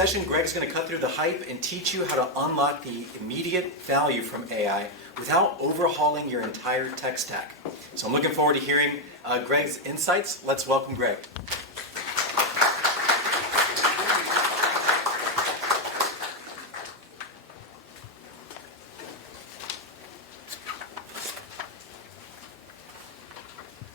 session, Greg's going to cut through the hype and teach you how to unlock the immediate value from AI without overhauling your entire tech stack. So I'm looking forward to hearing Greg's insights. Let's welcome Greg.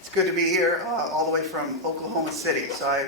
It's good to be here, all the way from Oklahoma City. So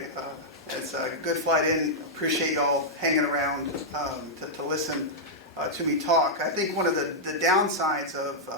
it's a good flight in. Appreciate y'all hanging around to listen to me talk. I think one of the downsides of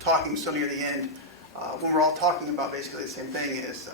talking so near the end, when we're all talking about basically the same thing, is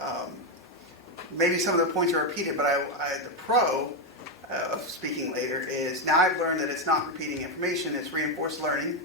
maybe some of the points are repeated, but the pro of speaking later is now I've learned that it's not repeating information, it's reinforced learning.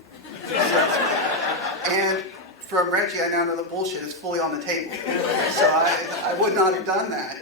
And from Reggie, I now know the bullshit is fully on the table. So I would not have done that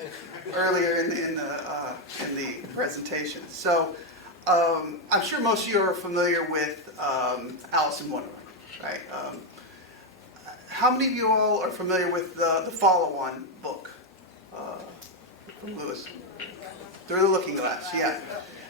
earlier in the presentation. So I'm sure most of you are familiar with Alice in Wonderland, right? How many of you all are familiar with the follow-on book from Lewis? Through the Looking Glass, yeah.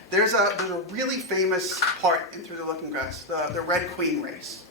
There's a really famous part in Through the Looking Glass, the Red Queen race.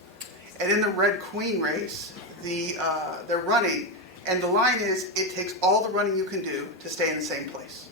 And in the Red Queen race, they're running, and the line is, it takes all the running you can do to stay in the same place.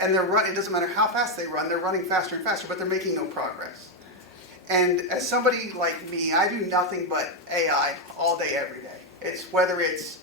And it doesn't matter how fast they run, they're running faster and faster, but they're making no progress. And as somebody like me, I do nothing but AI all day, every day. It's whether it's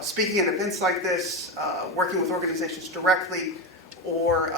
speaking at events like this, working with organizations directly, or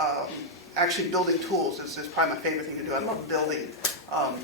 actually building tools. This is probably my favorite thing to do. I love building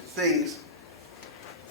things.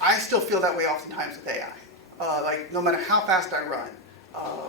I still feel that way oftentimes with AI. Like, no matter how fast I run,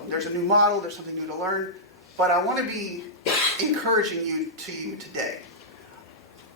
there's a new model, there's something new to learn, but I want to be encouraging you today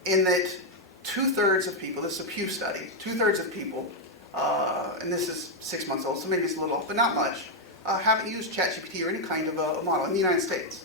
in that 2/3 of people, this is a Pew study, 2/3 of people, and this is 6 months old, so maybe it's a little off, but not much, haven't used ChatGPT or any kind of a model in the United States.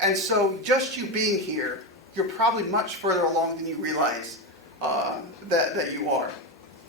And so just you being here, you're probably much further along than you realize that you are.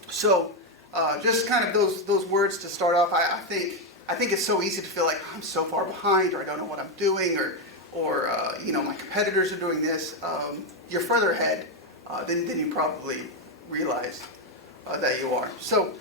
So just kind of those words to start off. I think it's so easy to feel like I'm so far behind, or I don't know what I'm doing, or my competitors are doing this. You're further ahead than you probably realize that you are. So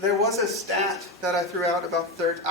there was a stat that I threw out about third.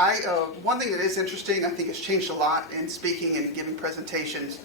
One thing that is interesting, I think it's changed a lot in speaking and giving presentations.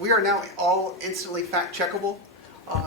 We are now all instantly fact-checkable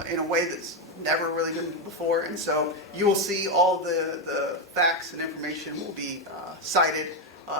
in a way that's never really been before, and so you will see all the facts and information will be cited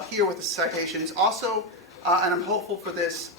here with the citations. Also, and I'm hopeful for this,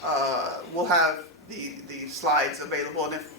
we'll have the slides available, and if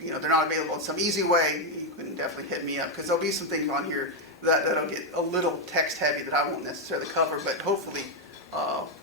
they're not available in some easy way, you can definitely hit me up, because there'll be some things on here that'll get a little text heavy that I won't necessarily cover, but hopefully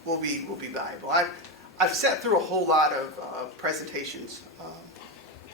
will be valuable. I've sat through a whole lot of presentations.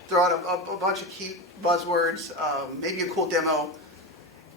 Throw out a bunch of key buzzwords, maybe a cool demo,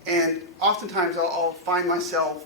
and oftentimes I'll find myself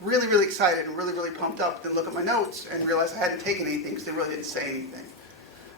really, really excited and really, really pumped up, then look at my notes and realize I hadn't taken anything because they really didn't say anything.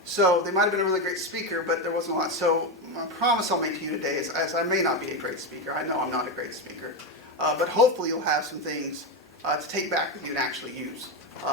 So they might have been a really great speaker, but there wasn't a lot. So my promise I'll make to you today is, as I may not be a great speaker, I know I'm not a great speaker, but hopefully you'll have some things to take back with you and actually use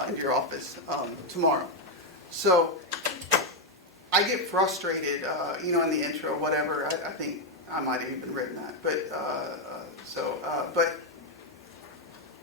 in your office tomorrow. So I get frustrated, in the intro, whatever. I think I might have even written that, but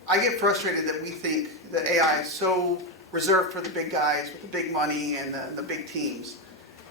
I get frustrated that we think that AI is so reserved for the big guys with the big money and the big teams.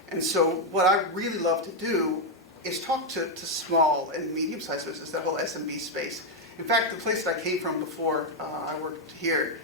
And so what I really love to do is talk to small and medium-sized businesses, that whole SMB space. In fact, the place that I came from before I worked here,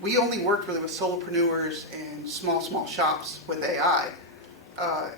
we only worked really with solopreneurs and small shops with AI.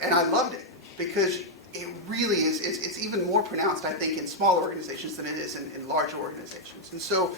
And I loved it because it really is, it's even more pronounced, I think, in smaller organizations than it is in larger organizations. And so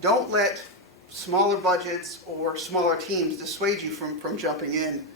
don't let smaller budgets or smaller teams dissuade you from jumping in.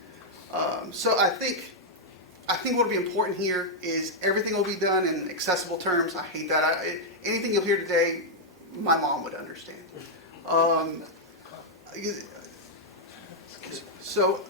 So I think what will be important here is everything will be done in accessible terms. I hate that. Anything you'll hear today, my mom would understand. So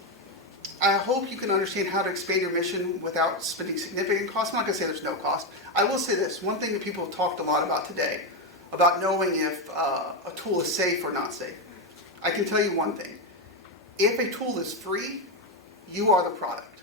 I hope you can understand how to expand your mission without spending significant cost. I'm not going to say there's no cost. I will say this. One thing that people have talked a lot about today, about knowing if a tool is safe or not safe. I can tell you one thing. if a tool is free, you are the product.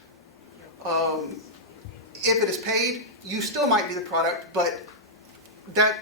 If it is paid, you still might be the product, but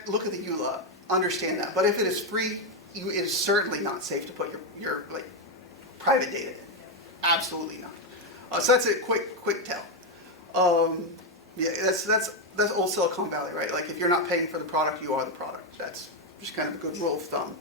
look at the EULA, understand that. But if it is free, it is certainly not safe to put your like private data in. Absolutely not. So that's a quick tell. Yeah, that's old Silicon Valley, right? Like if you're not paying for the product, you are the product. That's just kind of a good rule of thumb.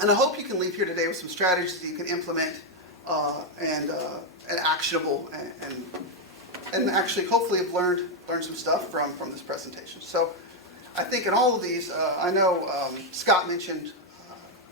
And I hope you can leave here today with some strategies that you can implement and actionable and actually hopefully have learned some stuff from this presentation. So I think in all of these, I know Scott mentioned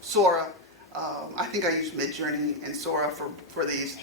Sora. I think I used Midjourney and Sora for these.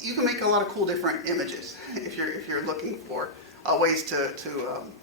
You can make a lot of cool different images if you're looking for ways to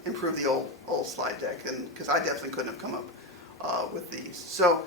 improve the old slide deck, and because I definitely couldn't have come up with these. So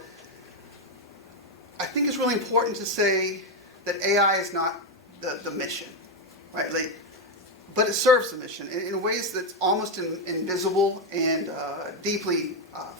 I think it's really important to say that AI is not the mission, right? Like, but it serves the mission in ways that's almost invisible and deeply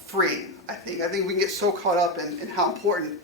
freeing. I think we can get so caught up in how important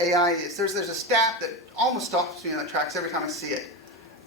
AI is. There's a stat that almost stops me in the tracks every time I see it,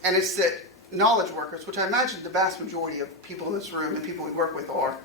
and it's that knowledge workers, which I imagine the vast majority of people in this room and people we work with are,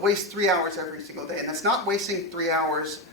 waste 3 hours every single day, and that's not wasting 3 hours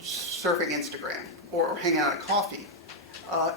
surfing Instagram or hanging out at coffee.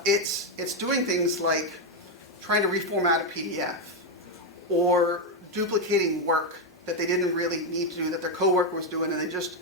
It's doing things like trying to reformat a PDF or duplicating work that they didn't really need to do, that their coworker was doing and they just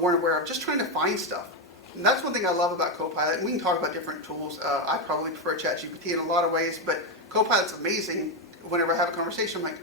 weren't aware of, just trying to find stuff. And that's one thing I love about Copilot, and we can talk about different tools. I probably prefer ChatGPT in a lot of ways, but Copilot's amazing. Whenever I have a conversation, I'm like,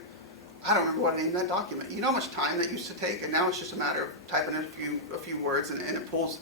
I don't remember what I named that document. You know how much time that used to take, and now it's just a matter of typing in a few words and it pulls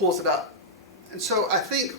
it up. And so I think,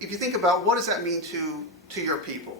if you think about what does that mean to your people,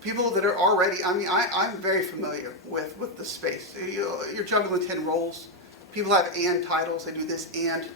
people that are already, I mean, I'm very familiar with the space. You're juggling 10 roles. People have and titles. They do this and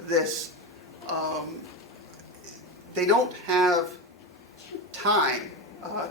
this. They don't have time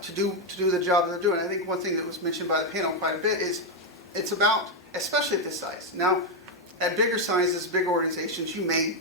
to do the job that they're doing. I think one thing that was mentioned by the panel quite a bit is it's about, especially at this size. Now, at bigger sizes, big organizations, you may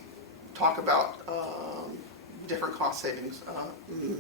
talk about different cost savings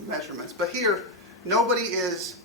measurements. But here, nobody is,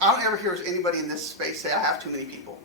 I don't ever hear anybody in this space say, I have too many people.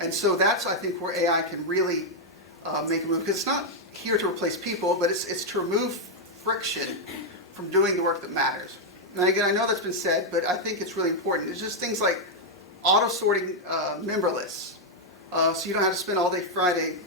And so that's, I think, where AI can really make a move. Because it's not here to replace people, but it's to remove friction from doing the work that matters. And again, I know that's been said, but I think it's really important. It's just things like auto-sorting member lists. So you don't have to spend all day Friday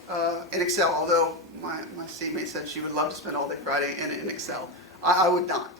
in Excel, although my seatmate said she would love to spend all day Friday in Excel. I would not.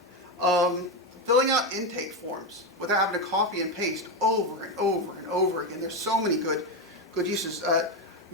Filling out intake forms without having to copy and paste over and over and over again. There's so many good uses.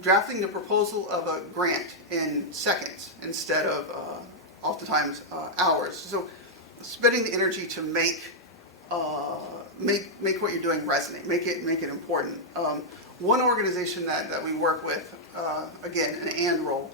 Drafting the proposal of a grant in seconds instead of oftentimes hours. So spending the energy to make what you're doing resonate, make it important. One organization that we work with, again, an and role,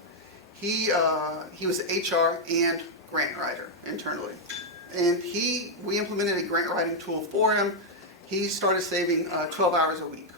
he was HR and grant writer internally. And we implemented a grant writing tool for him. He started saving 12 hours a week,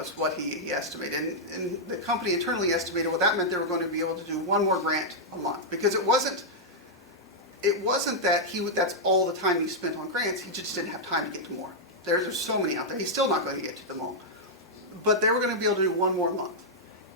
is what he estimated. And the company internally estimated, well, that meant they were going to be able to do one more grant a month. Because it wasn't that that's all the time he spent on grants, he just didn't have time to get to more. There's so many out there, he's still not going to get to them all. But they were going to be able to do one more month.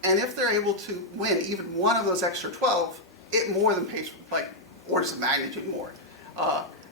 And if they're able to win even one of those extra 12, it more than pays, like orders of magnitude more,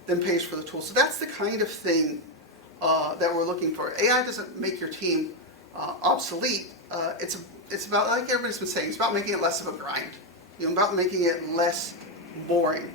than pays for the tool. So that's the kind of thing that we're looking for. AI doesn't make your team obsolete. It's about, like everybody's been saying, it's about making it less of a grind. About making it less boring.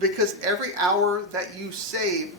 Because every hour that you save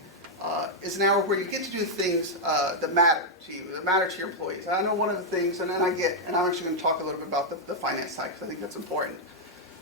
is an hour where you get to do things that matter to you, that matter to your employees. And I know one of the things, and I'm actually going to talk a little bit about the finance side because I think that's important.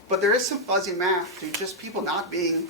But there is some fuzzy math to just people not being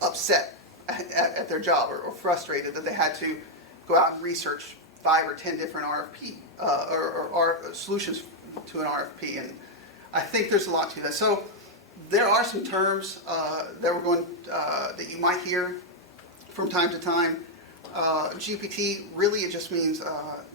upset at their job or frustrated that they had to go out and research 5 or 10 different RFP or solutions to an RFP. And I think there's a lot to that. So there are some terms that you might hear from time to time. GPT, really it just means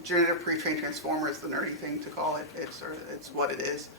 generative pre-trained transformer is the nerdy thing to call it. It's what it is.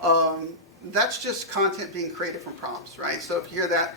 That's just content being created from prompts, right? So if you hear that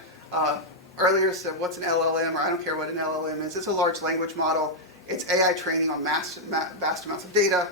earlier said, what's an LLM, or I don't care what an LLM is, it's a large language model. It's AI training on vast amounts of data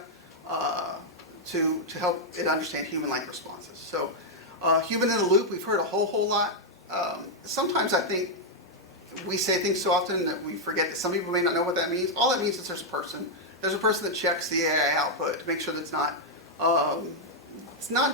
to help it understand human-like responses. So human in the loop, we've heard a whole lot. Sometimes I think we say things so often that we forget that some people may not know what that means. All that means is there's a person. There's a person that checks the AI output to make sure that it's not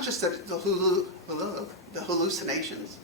just the hallucinations,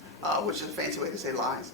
which is a fancy way to say lies.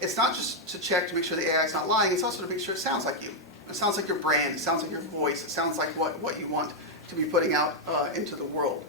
It's not just to check to make sure the AI is not lying, it's also to make sure it sounds like you. It sounds like your brand, it sounds like your voice, it sounds like what you want to be putting out into the world.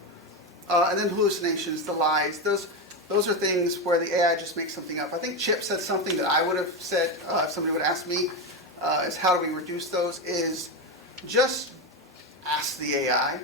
And then hallucinations, the lies, those are things where the AI just makes something up. I think Chip said something that I would have said if somebody would ask me, is how do we reduce those, is just ask the AI,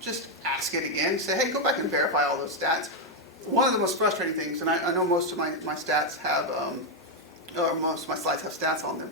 just ask it again, say, hey, go back and verify all those stats. One of the most frustrating things, and I know most of my stats have, or most of my slides have stats on them.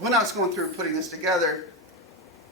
When I was going through putting this together,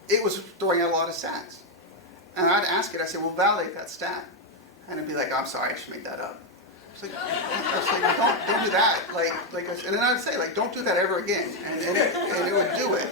it was throwing out a lot of stats. And I'd ask it, I said, well, validate that stat. And it'd be like, oh, I'm sorry, I just made that up. I was like, don't do that. And then I'd say, don't do that ever again. And it would do it.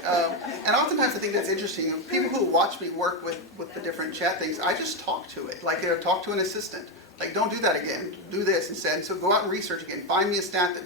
And oftentimes I think that's interesting. People who watch me work with the different chat things, I just talk to it. Talk to an assistant. Don't do that again. Do this instead. So go out and research again. Find me a stat that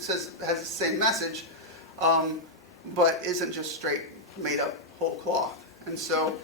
has the same message, but isn't just straight made up whole cloth. And so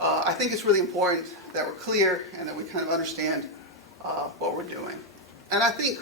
I think it's really important that we're clear and that we kind of understand what we're doing. And I think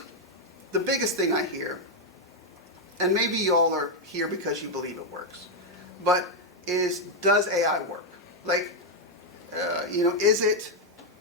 the biggest thing I hear, and maybe y'all are here because you believe it works, but is, does AI work?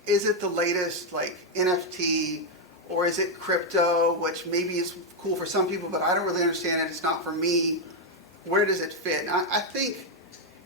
Is it the latest NFT, or is it crypto, which maybe is cool for some people, but I don't really understand it, it's not for me. Where does it fit? And I think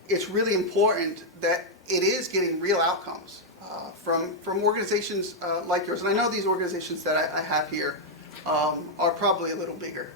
it's really important that it is getting real outcomes from organizations like yours. And I know these organizations that I have here are probably a little bigger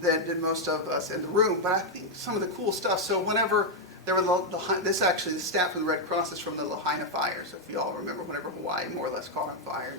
than most of us in the room, but I think some of the cool stuff. So whenever there were the stat from the Red Cross is from the Lahaina fires, if you all remember, whenever Hawaii more or less caught on fire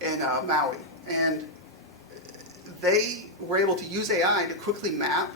in Maui. And they were able to use AI to quickly map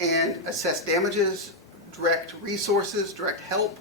and assess damages, direct resources, direct help,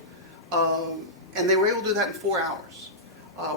and they were able to do that in 4 hours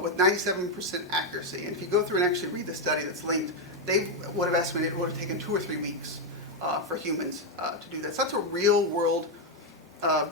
with 97% accuracy. And if you go through and actually read the study that's linked, they would have estimated it would have taken 2 or 3 weeks for humans to do that. So that's a real world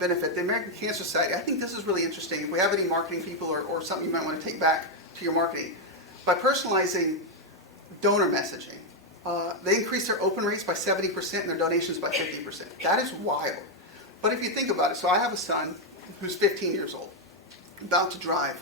benefit. The American Cancer Society, I think this is really interesting. If we have any marketing people or something you might want to take back to your marketing, by personalizing donor messaging, they increased their open rates by 70% and their donations by 50%. That is wild. But if you think about it, so I have a son who's 15 years old, about to drive.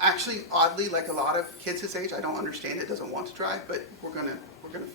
Actually, oddly, like a lot of kids his age, I don't understand it, doesn't want to drive, but we're gonna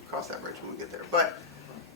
cross that bridge when we get there. But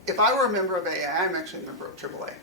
if I were a member of AA, I'm actually a member of AAA.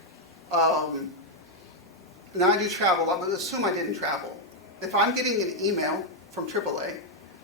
Now I do travel a lot, but assume I didn't travel. If I'm getting an email from AAA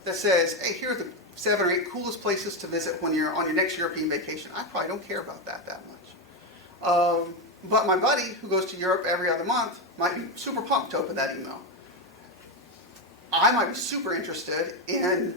that says, hey, here are the 7 or 8 coolest places to visit when you're on your next European vacation, I probably don't care about that much. But my buddy who goes to Europe every other month might be super pumped to open that email. I might be super interested in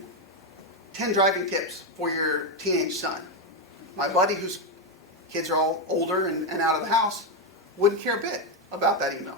10 driving tips for your teenage son. My buddy whose kids are all older and out of the house wouldn't care a bit about that email.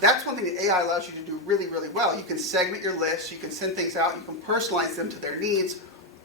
That's one thing that AI allows you to do really, really well. You can segment your list, you can send things out, you can personalize them to their needs.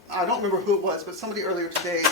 I don't remember who it was, but somebody earlier today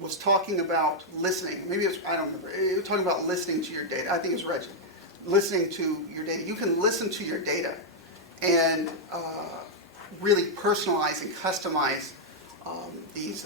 was talking about listening. Maybe it's, I don't remember. It was talking about listening to your data. I think it's Reggie. Listening to your data. You can listen to your data and really personalize and customize these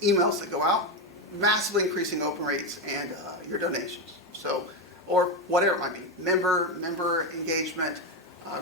emails that go out, massively increasing open rates and your donations. So, or whatever it might be, member engagement,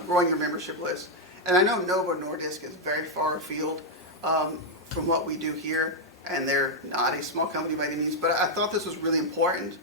growing your membership list. And I know Novo Nordisk is very far afield from what we do here, and they're not a small company by any means, but I thought this was really important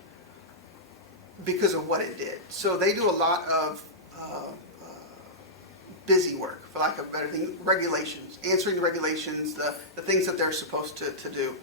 because of what it did. So they do a lot of busy work, for lack of a better thing, regulations, answering the regulations, the things that they're supposed to do.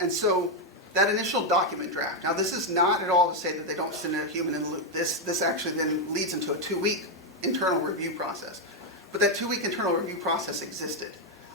And so that initial document draft. Now, this is not at all to say that they don't send a human in the loop. This actually then leads into a 2-week internal review process. But that 2-week internal review process existed.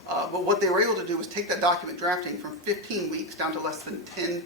But what they were able to do was take that document drafting from 15 weeks down to less than 10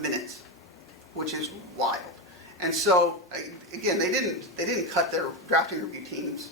minutes, which is wild. And so, again, they didn't cut their drafting review team's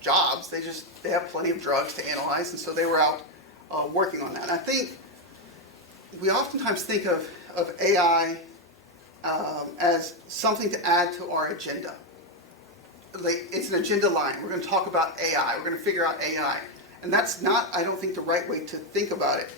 jobs. They have plenty of drugs to analyze, and so they were out working on that. And I think we oftentimes think of AI as something to add to our agenda. Like, it's an agenda line. We're going to talk about AI. We're going to figure out AI. And that's not, I don't think, the right way to think about it.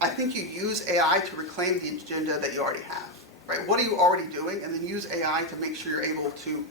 I think you use AI to reclaim the agenda that you already have. Right? What are you already doing? And then use AI to make sure you're able to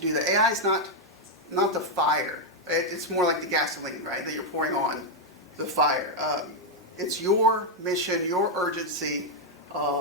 do that. AI is not the fire. It's more like the gasoline, right, that you're pouring on the fire. It's your mission, your urgency.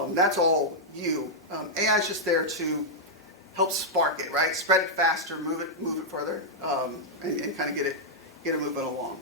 That's all you. AI is just there to help spark it, right? Spread it faster, move it further, and kind of get it moving along.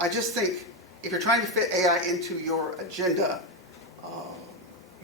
I just think if you're trying to fit AI into your agenda,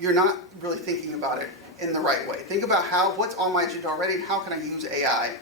you're not really thinking about it in the right way. Think about what's on my agenda already, and how can I use AI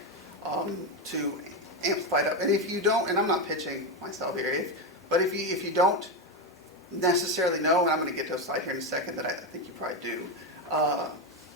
to amplify it up. And if you don't, and I'm not pitching myself here, but if you don't necessarily know, and I'm going to get to a slide here in a second that I think you probably do,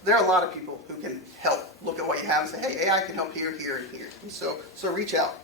there are a lot of people who can help look at what you have and say, hey, AI can help here, here, and here. And so reach out.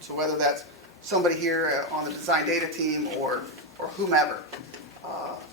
So whether that's somebody here on the design data team or whomever.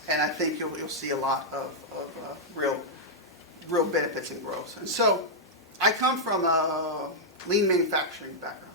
And I think you'll see a lot of real benefits and growth. And so I come from a lean manufacturing background.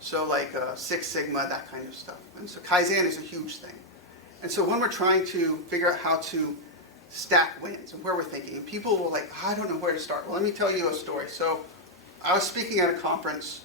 So like Six Sigma, that kind of stuff. And so Kaizen is a huge thing. And so when we're trying to figure out how to stack wins and where we're thinking, people will like, I don't know where to start. Well, let me tell you a story. So I was speaking at a conference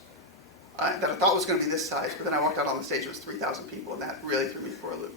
that I thought was going to be this size, but then I walked out on the stage, it was 3,000 people, and that really threw me for a loop.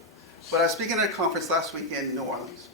But I was speaking at a conference last week in New Orleans,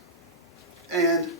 and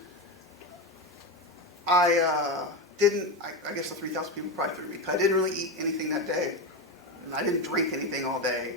I guess the 3,000 people probably threw me, because I didn't really eat anything that day, and I didn't drink anything all day.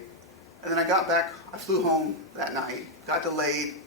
And then I got back, I flew home that night, got delayed,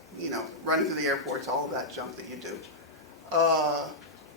running through the airports, all of that junk that you do.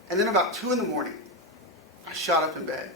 And then about 2 in the morning, I shot up in bed.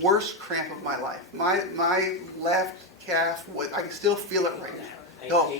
Worst cramp of my life. My left calf, I can still feel it right now. No,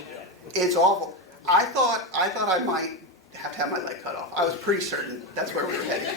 it's awful. I thought I might have to have my leg cut off. I was pretty certain that's where we were heading.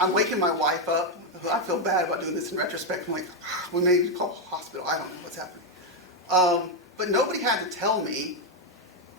I'm waking my wife up. I feel bad about doing this in retrospect. I'm like, we may need to call a hospital. I don't know what's happening. But nobody had to tell me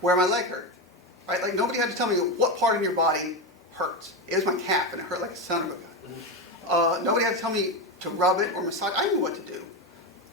where my leg hurt. Right? Like, nobody had to tell me what part of your body hurts. It was my calf, and it hurt like a son of a gun. Nobody had to tell me to rub it or massage. I knew what to do.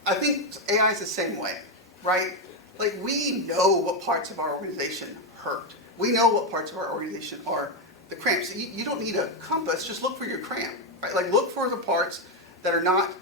I think AI is the same way, right? Like, we know what parts of our organization hurt. We know what parts of our organization are the cramps. You don't need a compass. Just look for your cramp, right? Like, look for the parts that are not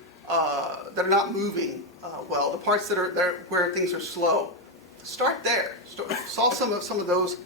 moving well. The parts that are where things are slow. Start there. Solve some of those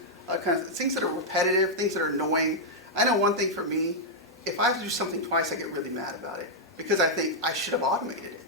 kinds of things that are repetitive, things that are annoying. I know one thing for me. If I have to do something twice, I get really mad about it because I think I should have automated it.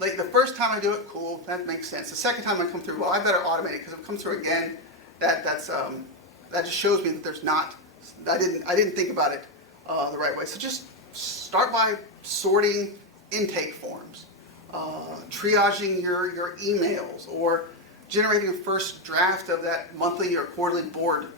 Like, the first time I do it, cool, that makes sense. The second time I come through, well, I better automate it because if it comes through again, that just shows me that there's not. I didn't think about it the right way. So just start by sorting intake forms, triaging your emails, or generating a first draft of that monthly or quarterly board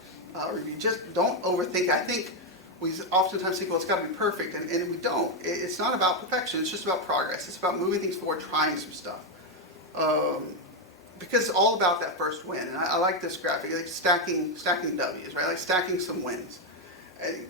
review. Just don't overthink it. I think we oftentimes think, well, it's got to be perfect, and we don't. It's not about perfection. It's just about progress. It's about moving things forward, trying some stuff. Because it's all about that first win. And I like this graphic, like stacking W's, right? Like stacking some wins.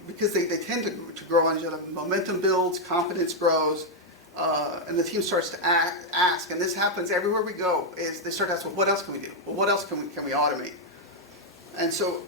Because they tend to grow on each other. Momentum builds, confidence grows, and the team starts to ask, and this happens everywhere we go, is they start to ask, well, what else can we do? Well, what else can we automate? And so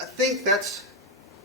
I think that's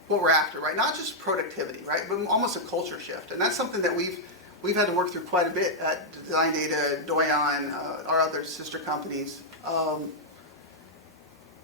what we're after, right? Not just productivity, right? But almost a culture shift. And that's something that we've had to work through quite a bit at Design Data, Doyon, our other sister companies.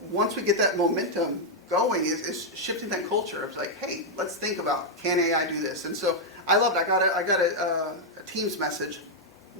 Once we get that momentum going, is shifting that culture of like, hey, let's think about, can AI do this? And so I loved it. I got a Teams message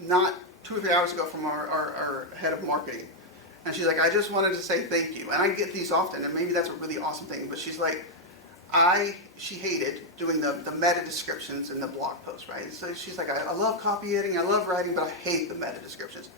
not 2 or 3 hours ago from our head of marketing. And she's like, I just wanted to say thank you. And I get these often, and maybe that's a really awesome thing, but she's like, she hated doing the meta descriptions in the blog post, right? So she's like, I love copy editing, I love writing, but I hate the meta descriptions.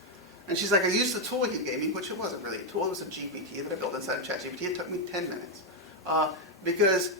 And she's like, I used the tool you gave me, which it wasn't really a tool, it was a GPT that I built inside of ChatGPT. It took me 10 minutes because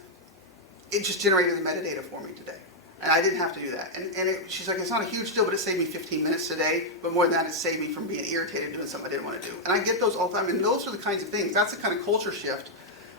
it just generated the metadata for me today. And I didn't have to do that. She's like, it's not a huge deal, but it saved me 15 minutes today. But more than that, it saved me from being irritated doing something I didn't want to do. And I get those all the time. And those are the kinds of things. That's the kind of culture shift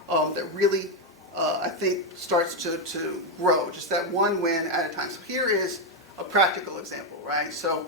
that really, I think, starts to grow. Just that one win at a time. So here is a practical example, right? So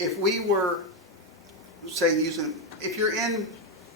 if we were, say, if you're in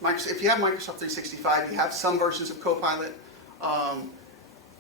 Microsoft, if you have Microsoft 365, you have some versions of Copilot.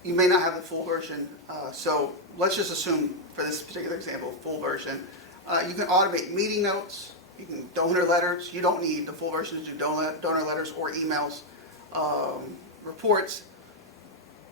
You may not have the full version, so let's just assume for this particular example, full version. You can automate meeting notes, you can donor letters. You don't need the full version to do donor letters or emails, reports,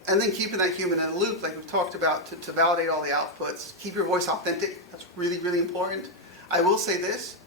and then keeping that human in the loop, like we've talked about, to validate all the outputs. Keep your voice authentic. That's really, really important. I will say this: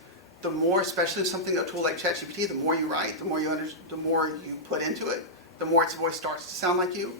the more, especially something a tool like ChatGPT, the more you write, the more you put into it, the more its voice starts to sound like you.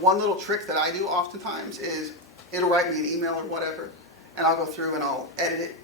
One little trick that I do oftentimes is it'll write me an email or whatever, and I'll go through and I'll edit it,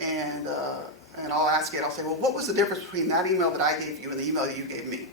and I'll ask it. I'll say, well, what was the difference between that email that I gave you and the email that you gave me?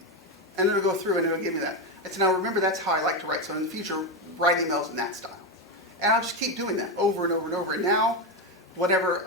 And it'll go through and it'll give me that. And so now remember, that's how I like to write. So in the future, write emails in that style. And I'll just keep doing that over and over and over. And now, whenever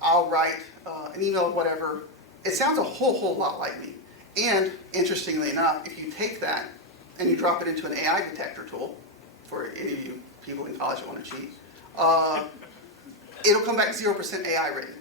I'll write an email or whatever, it sounds a whole lot like me. And interestingly enough, if you take that and you drop it into an AI detector tool, for any of you people in college that want to cheat, it'll come back 0% AI rating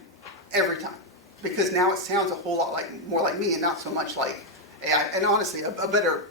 every time, because now it sounds a whole lot more like me and not so much like AI, and honestly, a better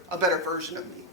version of me.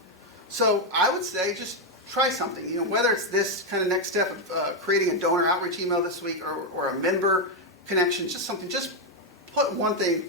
So I would say just try something. Whether it's this kind of next step of creating a donor outreach email this week, or a member connection, just something. Just put one thing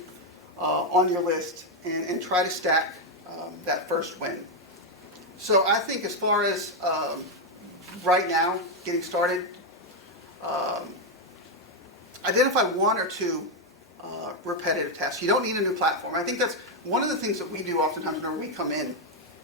on your list and try to stack that first win. So I think as far as right now, getting started, identify one or two repetitive tasks. You don't need a new platform. I think that's one of the things that we do oftentimes whenever we come in,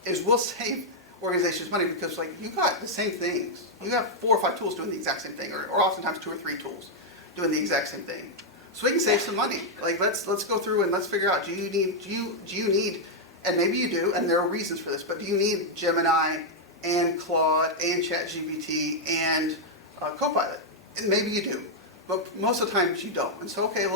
is we'll save organizations money, because you got the same things. You have 4 or 5 tools doing the exact same thing, or oftentimes 2 or 3 tools doing the exact same thing. So we can save some money. Let's go through and let's figure out, do you need, and maybe you do, and there are reasons for this, but do you need Gemini and Claude and ChatGPT and Copilot? And maybe you do, but most of the times you don't. And so, okay, well,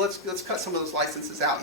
let's cut some of those licenses out.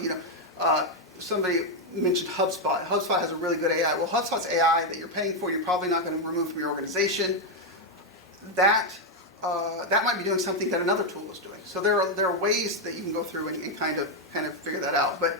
Somebody mentioned HubSpot. HubSpot has a really good AI. Well, HubSpot's AI that you're paying for, you're probably not going to remove from your organization. That might be doing something that another tool is doing. So there are ways that you can go through and kind of figure that out. But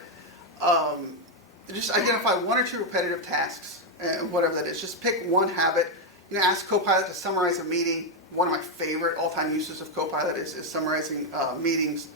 just identify 1 or 2 repetitive tasks, whatever that is. Just pick one habit. Ask Copilot to summarize a meeting. One of my favorite all-time uses of Copilot is summarizing meetings.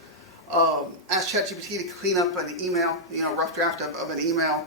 Ask ChatGPT to clean up an email, rough draft of an email.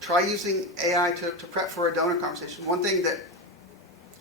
Try using AI to prep for a donor conversation. One thing that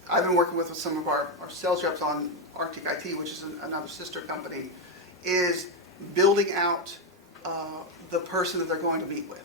I've been working with some of our sales reps on Arctic IT, which is another sister company, is building out the person that they're going to meet with.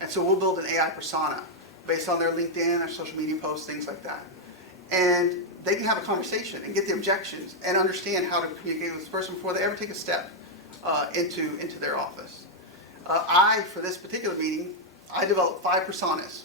And so we'll build an AI persona based on their LinkedIn, their social media posts, things like that. And they can have a conversation and get the objections and understand how to communicate with this person before they ever take a step into their office. For this particular meeting, I developed 5 personas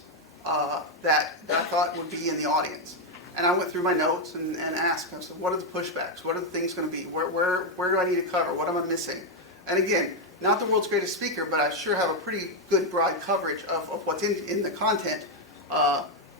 that I thought would be in the audience. And I went through my notes and asked them, so what are the pushbacks? What are the things going to be? Where do I need to cover? What am I missing? And again, not the world's greatest speaker, but I sure have a pretty good broad coverage of what's in the content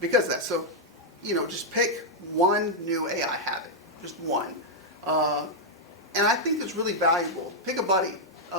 because of that. So, just pick one new AI habit, just one. And I think it's really valuable. Pick a buddy,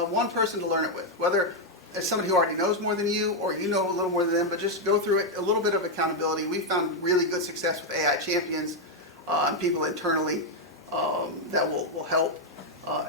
one person to learn it with, whether it's somebody who already knows more than you or you know a little more than them, but just go through it, a little bit of accountability. We found really good success with AI champions and people internally that will help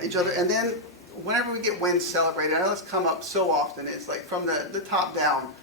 each other. And then whenever we get wins celebrated, I know it's come up so often, it's like from the top down,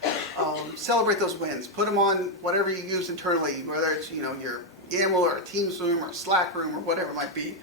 celebrate those wins. Put them on whatever you use internally, whether it's your YAML or a Teams room or a Slack room or whatever it might be.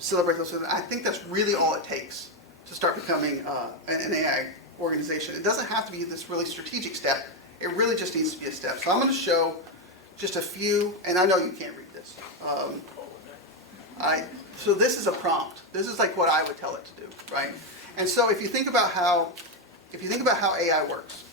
Celebrate those wins. I think that's really all it takes to start becoming an AI organization. It doesn't have to be this really strategic step. It really just needs to be a step. So I'm going to show just a few, and I know you can't read this. So this is a prompt. This is like what I would tell it to do, right? And so if you think about how AI works,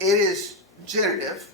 it is generative,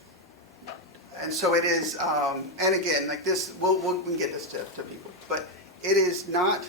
and so it is. And again, like this, we can get this to people, but it is not.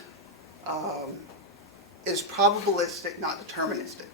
Is probabilistic, not deterministic.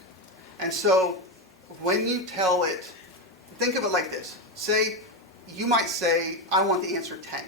And so when you tell it, think of it like this. Say, you might say, I want the answer 10.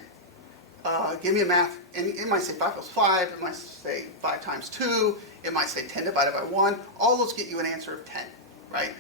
Give me a math, and it might say 5 plus 5, it might say 5 times 2, it might say 10 divided by 1. All those get you an answer of 10, right?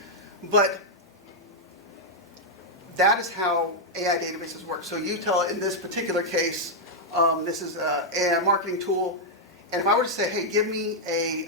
But that is how AI databases work. So you tell it, in this particular case, this is an AI marketing tool, and if I were to say, hey, give me a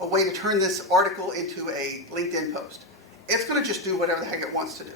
way to turn this article into a LinkedIn post, it's going to just do whatever the heck it wants to do.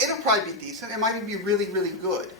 It'll probably be decent. It might even be really, really good.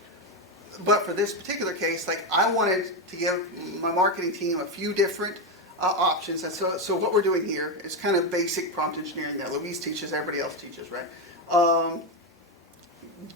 But for this particular case, like, I wanted to give my marketing team a few different options. And so what we're doing here is kind of basic prompt engineering that Louise teaches, everybody else teaches, right?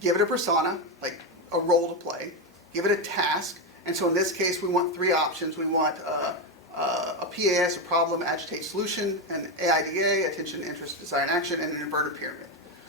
Give it a persona, like a role to play. Give it a task. And so in this case, we want 3 options. We want a PAS, a problem, agitate, solution, an AIDA, attention, interest, desire, and action, and an inverted pyramid.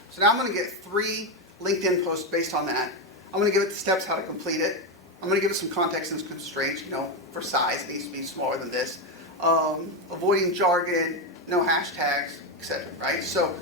So now I'm going to get 3 LinkedIn posts based on that. I'm going to give it the steps how to complete it. I'm going to give it some context and constraints, for size, it needs to be smaller than this. Avoiding jargon, no hashtags, etc. Right? So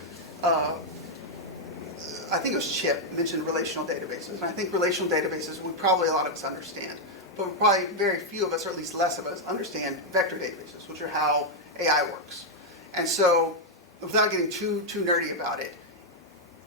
I think it was Chip mentioned relational databases. And I think relational databases, a lot of us understand. But probably very few of us, or at least less of us, understand vector databases, which are how AI works. And so, without getting too nerdy about it,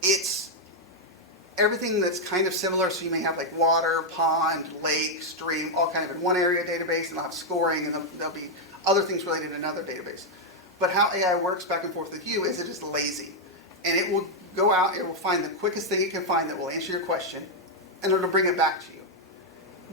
it's everything that's kind of similar. So you may have like water, pond, lake, stream, all kind of in one area database, and they'll have scoring, and there'll be other things related in another database. But how AI works back and forth with you is it is lazy. And it will go out, it will find the quickest thing it can find that will answer your question, and it'll bring it back to you.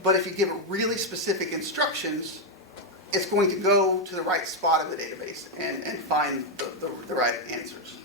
But if you give it really specific instructions, it's going to go to the right spot of the database and find the right answers.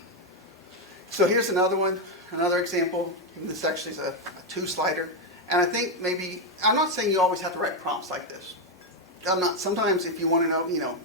So here's another one, another example. This actually is a 2-slider. And I think maybe, I'm not saying you always have to write prompts like this. Sometimes if you want to know,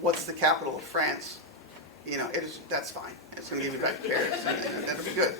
what's the capital of France, that's fine. It's going to give you back Paris, and that'll be good.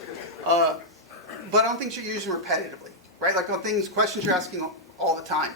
But on things you're using repetitively, right? Like on questions you're asking all the time.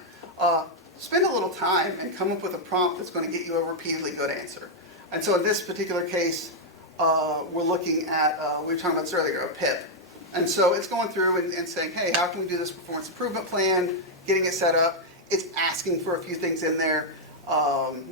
Spend a little time and come up with a prompt that's going to get you a repeatedly good answer. And so in this particular case, we're looking at, we were talking about this earlier, a PIP. And so it's going through and saying, hey, how can we do this performance improvement plan, getting it set up. It's asking for a few things in there,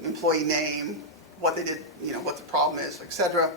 employee name, what they did, what the problem is, etc.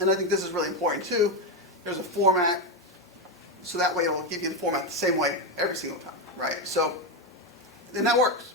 And I think this is really important too. There's a format, so that way it'll give you the format the same way every single time, right? So then that works.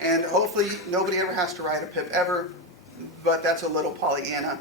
And hopefully nobody ever has to write a PIP ever, but that's a little Pollyanna.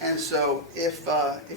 And so if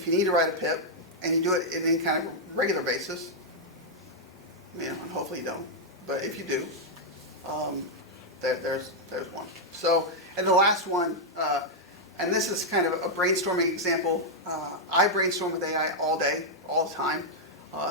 you need to write a PIP and you do it in any kind of regular basis, and hopefully you don't, but if you do, there's one. So, and the last one, and this is kind of a brainstorming example. I brainstorm with AI all day, all the time.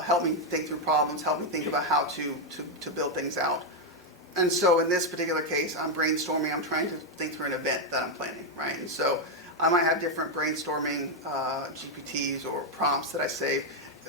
Help me think through problems, help me think about how to build things out. And so in this particular case, I'm brainstorming, I'm trying to think through an event that I'm planning, right? And so I might have different brainstorming GPTs or prompts that I save.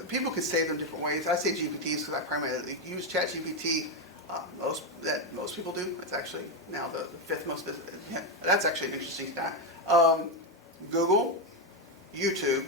People can save them different ways. I say GPTs because I primarily use ChatGPT. Most people do. It's actually now the 5th most visited. Yeah, that's actually an interesting stat. Google, YouTube,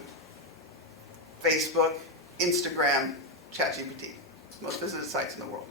Facebook, Instagram, ChatGPT. It's the most visited sites in the world.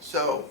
So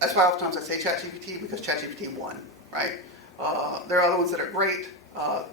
that's why oftentimes I say ChatGPT, because ChatGPT won, right? There are other ones that are great.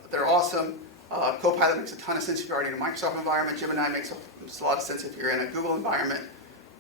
They're awesome. Copilot makes a ton of sense if you're already in a Microsoft environment. Gemini makes a lot of sense if you're in a Google environment.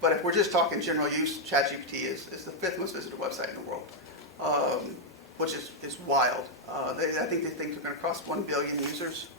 But if we're just talking general use, ChatGPT is the 5th most visited website in the world, which is wild. I think they think they're going to cross 1 billion users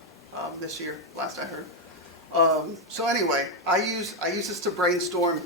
this year, last I heard. So anyway, I use this to brainstorm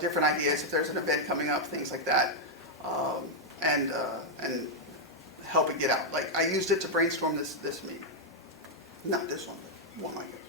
different ideas if there's an event coming up, things like that, and help it get out. Like I used it to brainstorm this meeting, not this one, but one like it.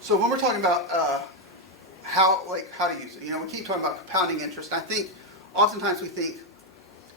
So when we're talking about how to use it, we keep talking about compounding interest. And I think oftentimes we think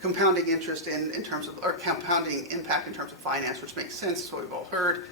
compounding interest in terms of, or compounding impact in terms of finance, which makes sense. It's what we've all heard.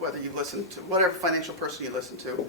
Whether you listen to whatever financial person you listen to,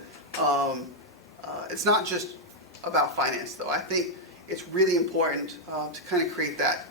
it's not just about finance, though. I think it's really important to kind of create that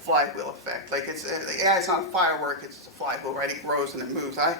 flywheel effect. Like AI is not a firework; it's a flywheel, right? It grows and it moves. I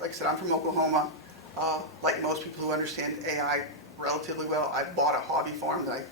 like I said, I'm from Oklahoma. Like most people who understand AI relatively well, I bought a hobby farm that I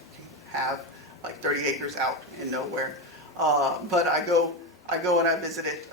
have like 30 acres out in nowhere. But I go and I visit it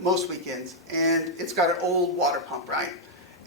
most weekends, and it's got an old water pump, right?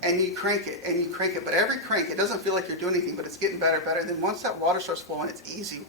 And you crank it, and you crank it, but every crank, it doesn't feel like you're doing anything, but it's getting better and better. And then once that water starts flowing, it's easy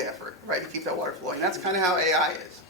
effort, right? You keep that water flowing. That's kind of how AI is.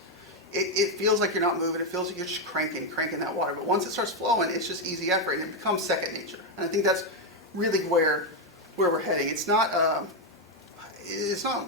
It feels like you're not moving. It feels like you're just cranking that water. But once it starts flowing, it's just easy effort, and it becomes second nature. And I think that's really where we're heading. It's not.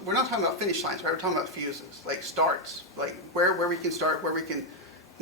We're not talking about finish lines, right? We're talking about fuses, like starts, like where we can start, where we can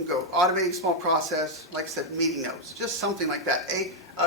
go. Automating small process, like I said, meeting notes, just something like that.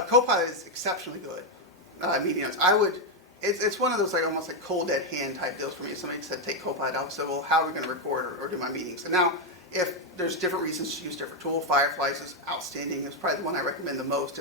Copilot is exceptionally good. Meeting notes. It's one of those like almost like cold dead hand type deals for me. Somebody said take Copilot. I said, well, how are we going to record or do my meetings? And now, if there's different reasons to use different tool, Fireflies is outstanding. It's probably the one I recommend the most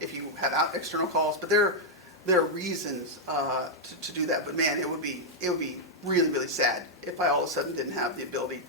if you have external calls. But there are reasons to do that. But man, it would be really, really sad if I all of a sudden didn't have the ability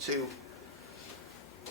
to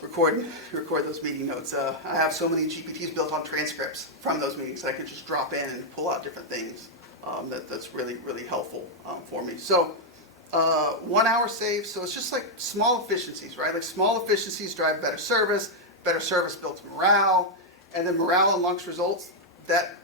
record those meeting notes. I have so many GPTs built on transcripts from those meetings that I could just drop in and pull out different things. That's really, really helpful for me. So 1 hour saved. So it's just like small efficiencies, right? Like small efficiencies drive better service builds morale, and then morale unlocks results that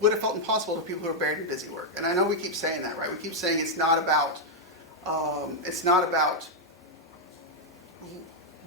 would have felt impossible to people who are buried in busy work. And I know we keep saying that, right? We keep saying it's not about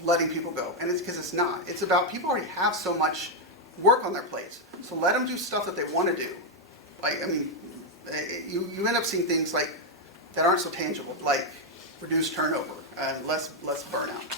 letting people go, and it's because it's not. It's about people already have so much work on their plates, so let them do stuff that they want to do. Like, I mean, you end up seeing things like that aren't so tangible, like reduced turnover and less burnout.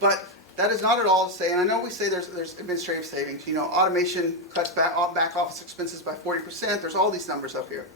But that is not at all to say, and I know we say there's administrative savings. Automation cuts back office expenses by 40%. There's all these numbers up here.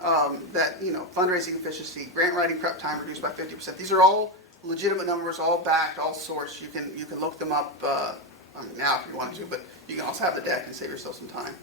Fundraising efficiency, grant writing prep time reduced by 50%. These are all legitimate numbers, all backed, all sourced. You can look them up now if you want to, but you can also have the deck and save yourself some time.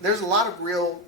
There's a lot of real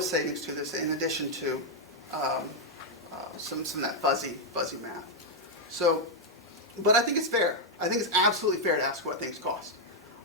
savings to this, in addition to some of that fuzzy math. So, but I think it's fair. I think it's absolutely fair to ask what things cost.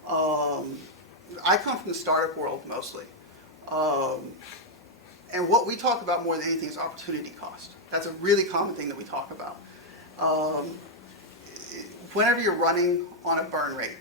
I come from the startup world mostly, and what we talk about more than anything is opportunity cost. That's a really common thing that we talk about. Whenever you're running on a burn rate,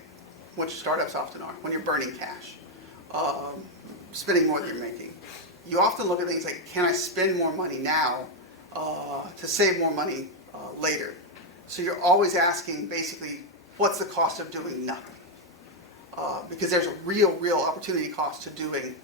which startups often are, when you're burning cash, spending more than you're making, you often look at things like, can I spend more money now to save more money later? So you're always asking, basically, what's the cost of doing nothing? Because there's a real opportunity cost to doing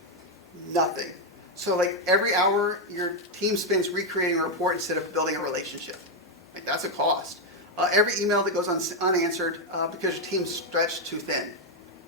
nothing. So like every hour your team spends recreating a report instead of building a relationship. Like that's a cost. Every email that goes unanswered because your team's stretched too thin.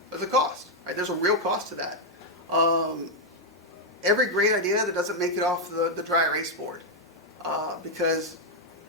There's a cost, right? There's a real cost to that. Every great idea that doesn't make it off the dry erase board because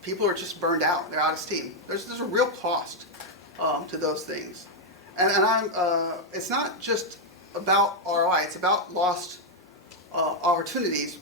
people are just burned out. They're out of steam. There's a real cost to those things. And it's not just about ROI. It's about lost opportunities,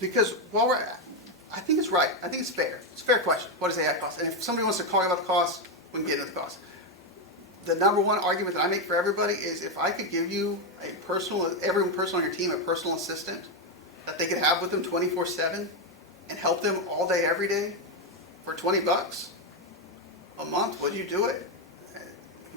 because I think it's right. I think it's fair. It's a fair question. What does AI cost? And if somebody wants to call you about the cost, we can get into the cost. The number one argument that I make for everybody is if I could give you every person on your team, a personal assistant that they could have with them 24/7 and help them all day, every day for $20 a month, would you do it?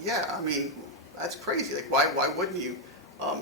Yeah, I mean, that's crazy. Like, why wouldn't you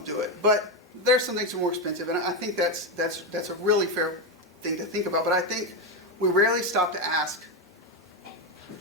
do it? But there's some things that are more expensive, and I think that's a really fair thing to think about. But I think we rarely stop to ask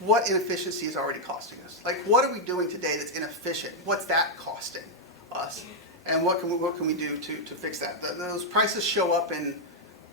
what inefficiency is already costing us. Like, what are we doing today that's inefficient? What's that costing us? And what can we do to fix that? Those prices show up in,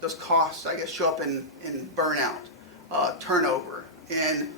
those costs, I guess, show up in burnout, turnover, in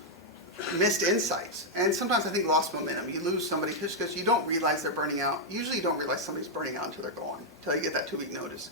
missed insights, and sometimes I think lost momentum. You lose somebody just because you don't realize they're burning out. Usually you don't realize somebody's burning out until they're gone, until you get that 2-week notice.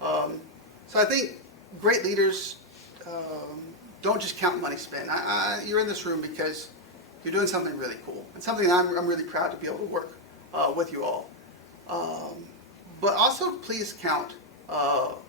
So I think great leaders don't just count money spent. You're in this room because you're doing something really cool, and something I'm really proud to be able to work with you all. But also please count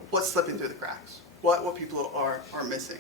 what's slipping through the cracks, what people are missing.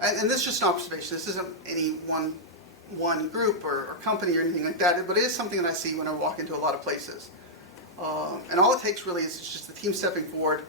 And this is just an observation. This isn't any one group or company or anything like that, but it is something that I see when I walk into a lot of places. And all it takes really is just the team stepping forward,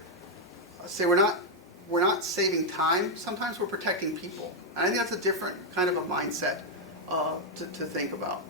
say we're not saving time, sometimes we're protecting people. And I think that's a different kind of a mindset to think about.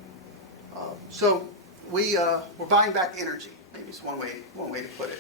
So we're buying back energy, maybe is one way to put it.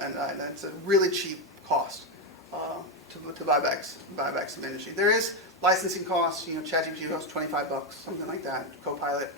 And that's a really cheap cost to buy back some energy. There is licensing costs. ChatGPT costs $25, something like that. Copilot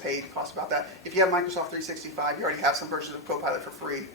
paid costs about that. If you have Microsoft 365, you already have some versions of Copilot for free.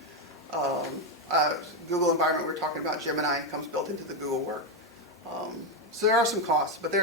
Google environment, we're talking about Gemini, comes built into the Google work. So there are some costs, but they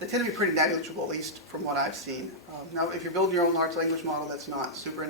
tend to be pretty negligible, at least from what I've seen. Now, if you're building your own large language model, that's not super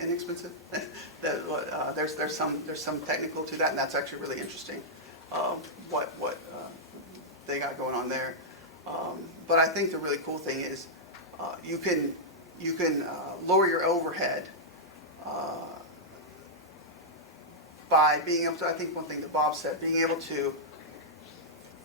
inexpensive. There's some technical to that, and that's actually really interesting. What they got going on there. But I think the really cool thing is you can lower your overhead by being able to, I think one thing that Bob said, being able to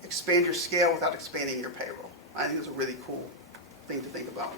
expand your scale without expanding your payroll. I think it's a really cool thing to think about.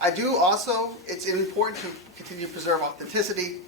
I do also, it's important to continue to preserve authenticity.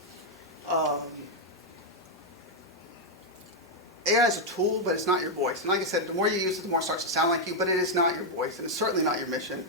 AI is a tool, but it's not your voice. And like I said, the more you use it, the more it starts to sound like you, but it is not your voice, and it's certainly not your mission.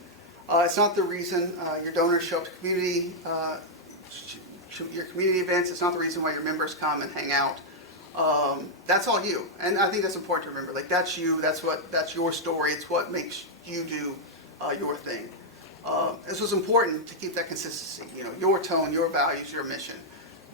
It's not the reason your donors show up to your community events. It's not the reason why your members come and hang out. That's all you, and I think that's important to remember. Like, that's you. That's your story. It's what makes you do your thing. And so it's important to keep that consistency. Your tone, your values, your mission.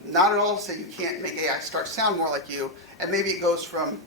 Not at all to say you can't make AI start to sound more like you, and maybe it goes from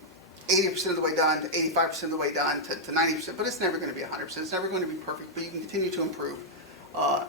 80% of the way done to 85% of the way done to 90%, but it's never going to be 100%. It's never going to be perfect, but you can continue to improve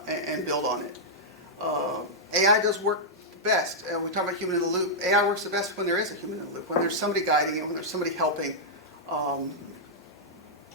and build on it. AI does work best. We talk about human in the loop. AI works the best when there is a human in the loop, when there's somebody guiding it, when there's somebody helping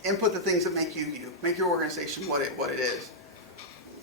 input the things that make you you, make your organization what it is.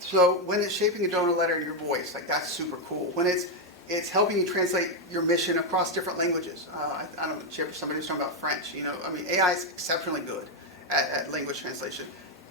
So when it's shaping a donor letter in your voice, like, that's super cool. When it's helping you translate your mission across different languages. I don't know, somebody was talking about French. AI is exceptionally good at language translation.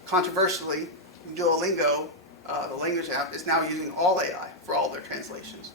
Controversially, Duolingo, the language app, is now using all AI for all their translations.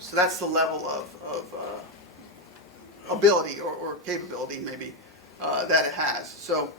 So that's the level of ability or capability, maybe, that it has. So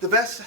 the best,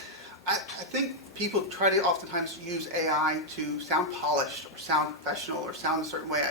I think people try to oftentimes use AI to sound polished or sound professional or sound a certain way.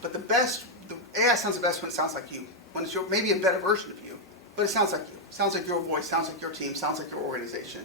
But the AI sounds the best when it sounds like you, when it's maybe a better version of you, but it sounds like you. It sounds like your voice, sounds like your team, sounds like your organization.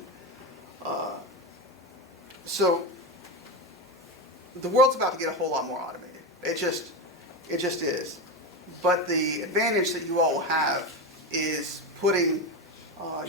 So the world's about to get a whole lot more automated. It just is. But the advantage that you all will have is putting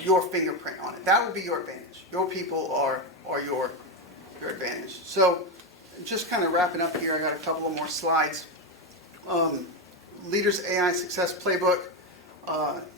your fingerprint on it. That would be your advantage. Your people are your advantage. So just kind of wrapping up here, I got a couple of more slides. Leaders AI Success Playbook.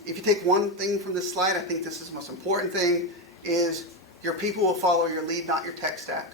If you take one thing from this slide, I think this is the most important thing, is your people will follow your lead, not your tech stack.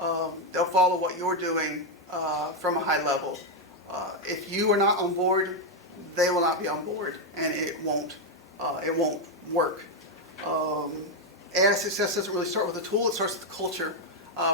They'll follow what you're doing from a high level. If you are not on board, they will not be on board, and it won't work. AI success doesn't really start with a tool, it starts with the culture.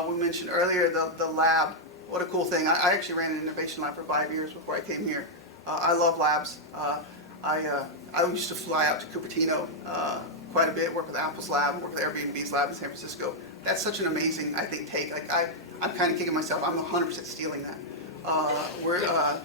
We mentioned earlier the lab. What a cool thing. I actually ran an innovation lab for 5 years before I came here. I love labs. I used to fly out to Cupertino quite a bit, work with Apple's lab, work with Airbnb's lab in San Francisco. That's such an amazing, I think, take. Like, I'm kind of kicking myself. I'm 100% stealing that. We're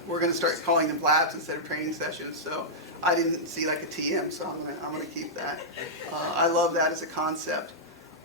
going to start calling them labs instead of training sessions. So I didn't see like a TM, so I'm going to keep that. I love that as a concept.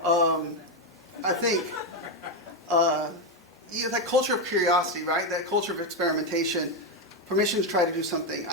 I think that culture of curiosity, right? That culture of experimentation, permission to try to do something.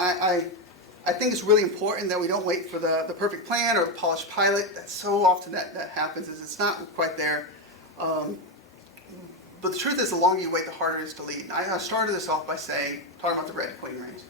I think it's really important that we don't wait for the perfect plan or the polished pilot. That's so often that happens, is it's not quite there. But the truth is, the longer you wait, the harder it is to lead. I started this off by talking about the red queen race.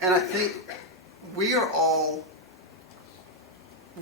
And I think we are all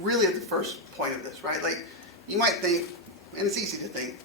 really at the first point of this, right? Like, you might think, and it's easy to think,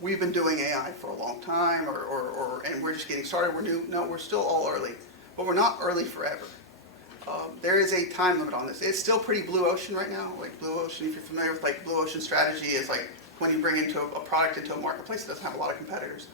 we've been doing AI for a long time, and we're just getting started, we're new. No, we're still all early. But we're not early forever. There is a time limit on this. It's still pretty blue ocean right now. Like blue ocean, if you're familiar with like blue ocean strategy, is like when you bring into a product into a marketplace that doesn't have a lot of competitors.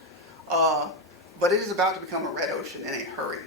But it is about to become a red ocean in a hurry.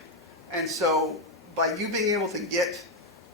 And so by you being able to get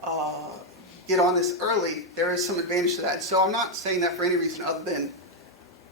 on this early, there is some advantage to that. And so I'm not saying that for any reason other than,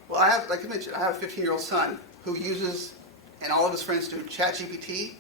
well, I have, like I mentioned, I have a 15-year-old son who uses, and all of his friends do, ChatGPT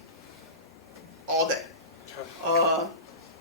all day.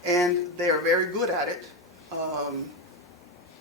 And they are very good at it.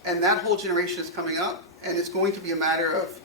And that whole generation is coming up, and it's going to be a matter of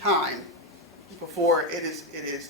time before it is.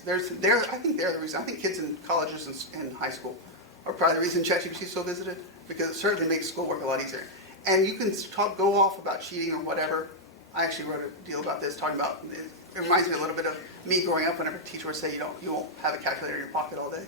I think they're the reason. I think kids in colleges and high school are probably the reason ChatGPT is so visited, because it certainly makes schoolwork a lot easier. And you can go off about cheating or whatever. I actually wrote a deal about this, talking about, it reminds me a little bit of me growing up whenever teachers would say you won't have a calculator in your pocket all day.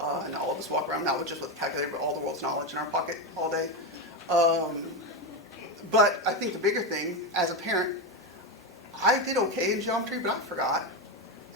And all of us walk around now just with a calculator, but all the world's knowledge in our pocket all day. But I think the bigger thing, as a parent, I did okay in geometry, but I forgot.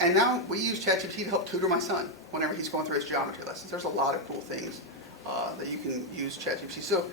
And now we use ChatGPT to help tutor my son whenever he's going through his geometry lessons. There's a lot of cool things that you can use ChatGPT. So,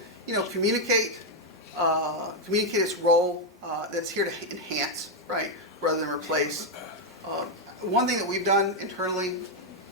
communicate its role that's here to enhance, right, rather than replace. One thing that we've done internally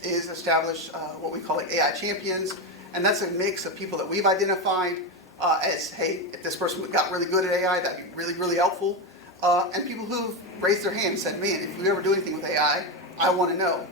is establish what we call like AI champions, and that's a mix of people that we've identified as, hey, if this person got really good at AI, that'd be really, really helpful, and people who've raised their hand and said, man, if we ever do anything with AI, I want to know.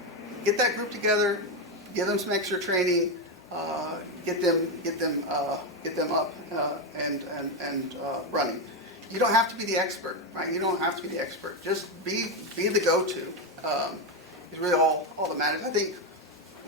Get that group together, give them some extra training, get them up and running. You don't have to be the expert, right? You don't have to be the expert. Just be the go-to. Is really all that matters. I think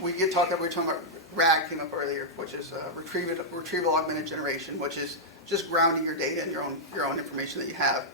we were talking about RAG came up earlier, which is retrieval augmented generation, which is just grounding your data and your own information that you have.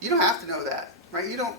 You don't have to know that, right? You don't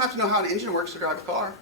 have to know how an engine works to drive a car.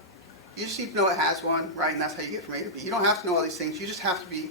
You just need to know it has one, right? And that's how you get from A to B. You don't have to know all these things. You just have to be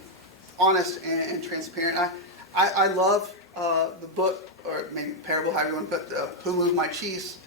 honest and transparent. I love the book, or maybe parable, however you want to put, Who Moved My Cheese?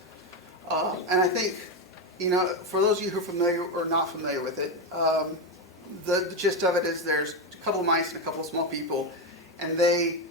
And I think, for those of you who are familiar or not familiar with it, the gist of it is there's a couple of mice and a couple of small people, and they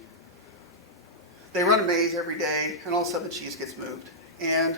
run a maze every day, and all of a sudden the cheese gets moved. And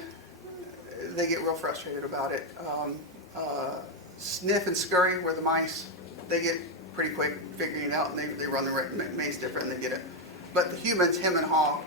they get real frustrated about it. Sniff and Scurry were the mice. They get pretty quick figuring it out, and they run the maze different, and they get it. But the humans, him and Haw,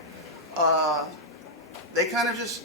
they kind of just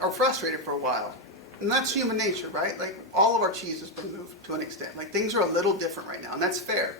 are frustrated for a while. And that's human nature, right? Like, all of our cheese has been moved to an extent. Like, things are a little different right now, and that's fair.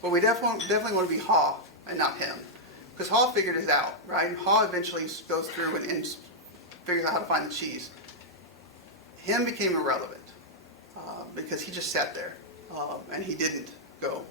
But we definitely want to be Haw and not him. Because Haw figured it out, right? Haw eventually goes through and figures out how to find the cheese. Him became irrelevant because he just sat there and he didn't go.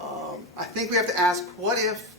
I think we have to ask, what if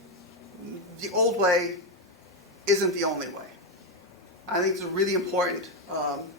the old way isn't the only way? I think it's a really important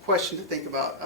question to think about.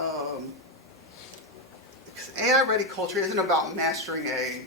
Because AI-ready culture isn't about mastering a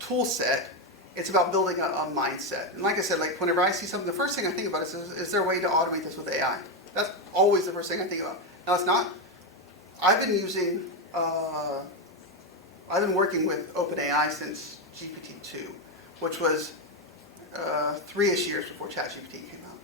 tool set. It's about building a mindset. And like I said, like whenever I see something, the first thing I think about is there a way to automate this with AI? That's always the first thing I think about. Now, it's not. I've been working with OpenAI since GPT-2, which was 3-ish years before ChatGPT came out.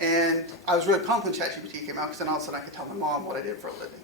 And I was really pumped when ChatGPT came out, because then all of a sudden I could tell my mom what I did for a living.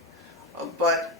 But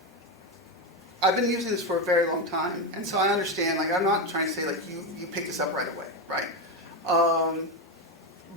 I've been using this for a very long time, and so I understand, like, I'm not trying to say, like, you pick this up right away, right?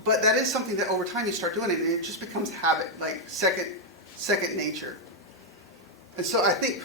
But that is something that over time you start doing it, and it just becomes habit, like second nature. And so I think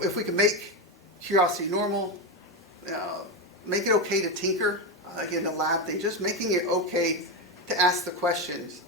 if we can make curiosity normal, make it okay to tinker, again, the lab thing, just making it okay to ask the questions.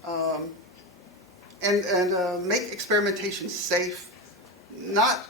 and make experimentation safe. Not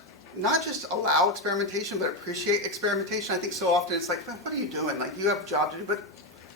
just allow experimentation, but appreciate experimentation. I think so often it's like, what are you doing? Like, you have a job to do, but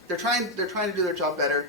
they're trying to do their job better.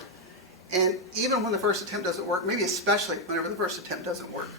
And even when the first attempt doesn't work, maybe especially whenever the first attempt doesn't work,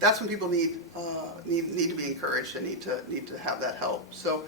that's when people need to be encouraged and need to have that help. So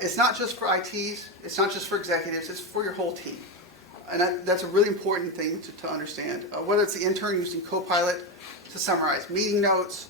it's not just for ITs, it's not just for executives, it's for your whole team. And that's a really important thing to understand. Whether it's the intern using Copilot to summarize meeting notes,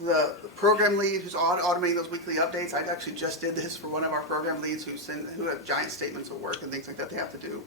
the program lead who's automating those weekly updates. I actually just did this for one of our program leads who have giant statements of work and things like that they have to do.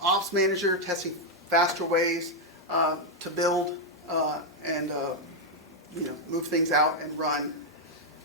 Ops manager testing faster ways to build and move things out and run.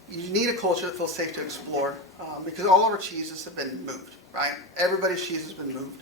You need a culture that feels safe to explore because all of our cheeses have been moved, right? Everybody's cheese has been moved.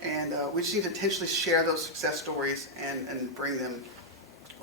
And we just need to intentionally share those success stories and bring them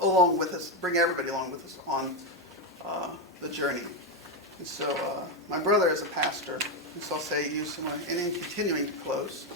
along with us, bring everybody along with us on the journey. And so my brother is a pastor, and so I'll say use someone, and in continuing to close.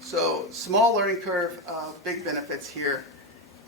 So small learning curve, big benefits here.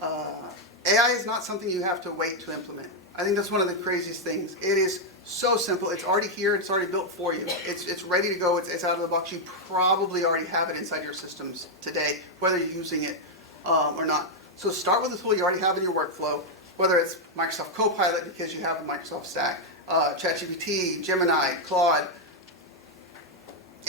AI is not something you have to wait to implement. I think that's one of the craziest things. It is so simple. It's already here. It's already built for you. It's ready to go. It's out of the box. You probably already have it inside your systems today, whether you're using it or not. So start with the tool you already have in your workflow, whether it's Microsoft Copilot because you have a Microsoft stack, ChatGPT, Gemini, Claude.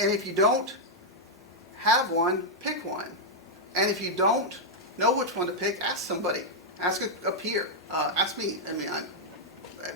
And if you don't have one, pick one. And if you don't know which one to pick, ask somebody. Ask a peer. Ask me.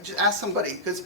Just ask somebody because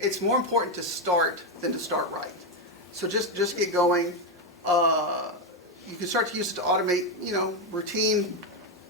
it's more important to start than to start right. So just get going. You can start to use it to automate, routine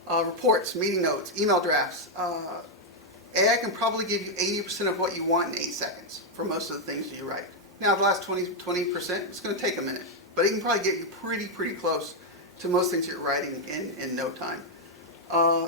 reports, meeting notes, email drafts. AI can probably give you 80% of what you want in 8 seconds for most of the things that you write. Now, the last 20%, it's going to take a minute, but it can probably get you pretty close to most things you're writing in no time.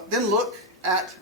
Then look at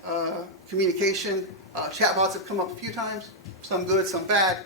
communication. Chatbots have come up a few times, some good, some bad.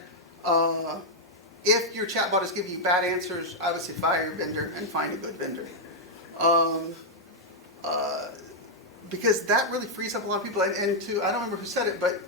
If your chatbot is giving you bad answers, I would say fire your vendor and find a good vendor. Because that really frees up a lot of people. And I don't remember who said it, but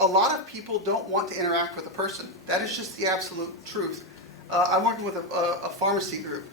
a lot of people don't want to interact with a person. That is just the absolute truth. I'm working with a pharmacy group,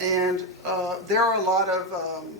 and there are a lot of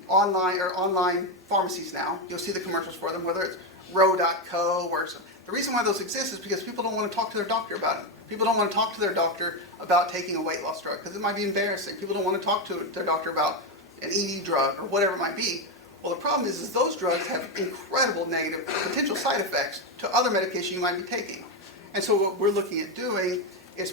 online pharmacies now. You'll see the commercials for them, whether it's Row.co or something. The reason why those exist is because people don't want to talk to their doctor about it. People don't want to talk to their doctor about taking a weight loss drug because it might be embarrassing. People don't want to talk to their doctor about an ED drug or whatever it might be. Well, the problem is those drugs have incredible negative potential side effects to other medication you might be taking. And so what we're looking at doing is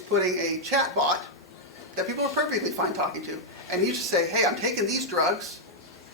putting a chat bot that people are perfectly fine talking to. And you just say, hey, I'm taking these drugs,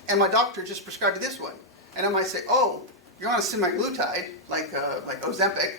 and my doctor just prescribed this one. And I might say, oh, you're on a semaglutide, like Ozempic.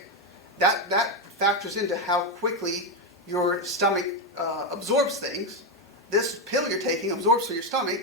That factors into how quickly your stomach absorbs things. This pill you're taking absorbs through your stomach.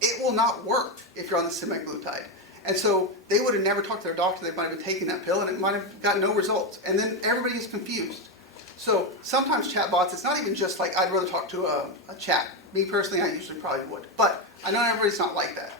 It will not work if you're on the semaglutide. And so they would have never talked to their doctor. They might have been taking that pill, and it might have got no results. And then everybody is confused. So sometimes chatbots, it's not even just like I'd rather talk to a chat. Me personally, I usually probably would. But I know everybody's not like that.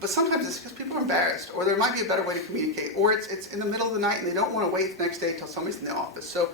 But sometimes it's because people are embarrassed, or there might be a better way to communicate, or it's in the middle of the night and they don't want to wait the next day until somebody's in the office. So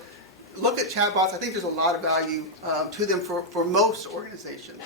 look at chatbots. I think there's a lot of value to them for most organizations.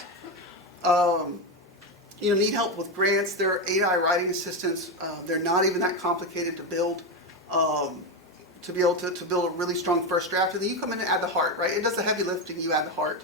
Need help with grants. There are AI writing assistants. They're not even that complicated to build. To be able to build a really strong first draft, and then you come in and add the heart, right? It does the heavy lifting, you add the heart.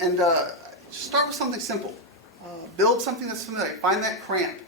Just start with something simple. Build something that's familiar. Find that cramp.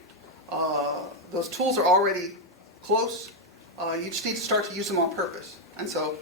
Those tools are already close. You just need to start to use them on purpose. And so,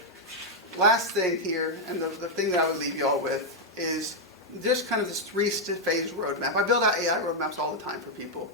last thing here, and the thing that I would leave you all with, is just kind of this 3-phase roadmap. I build out AI roadmaps all the time for people.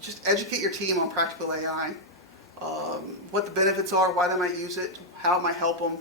Just educate your team on practical AI, what the benefits are, why they might use it, how it might help them.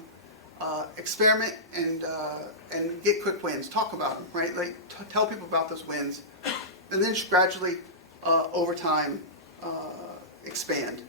Experiment and get quick wins. Talk about them, right? Like tell people about those wins, and then just gradually, over time, expand.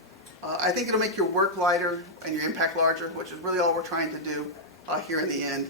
I think it'll make your work lighter and your impact larger, which is really all we're trying to do. here in the end.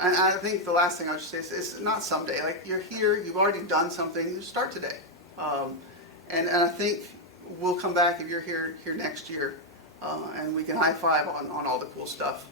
And I think the last thing I would say is it's not someday. Like, you're here, you've already done something, just start today. And I think we'll come back if you're here next year, and we can high five on all the cool stuff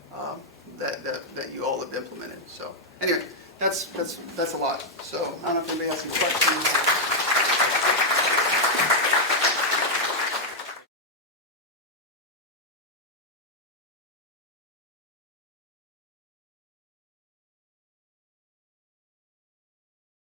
that you all have implemented. So anyway, that's a lot. So I don't know if anybody has some questions.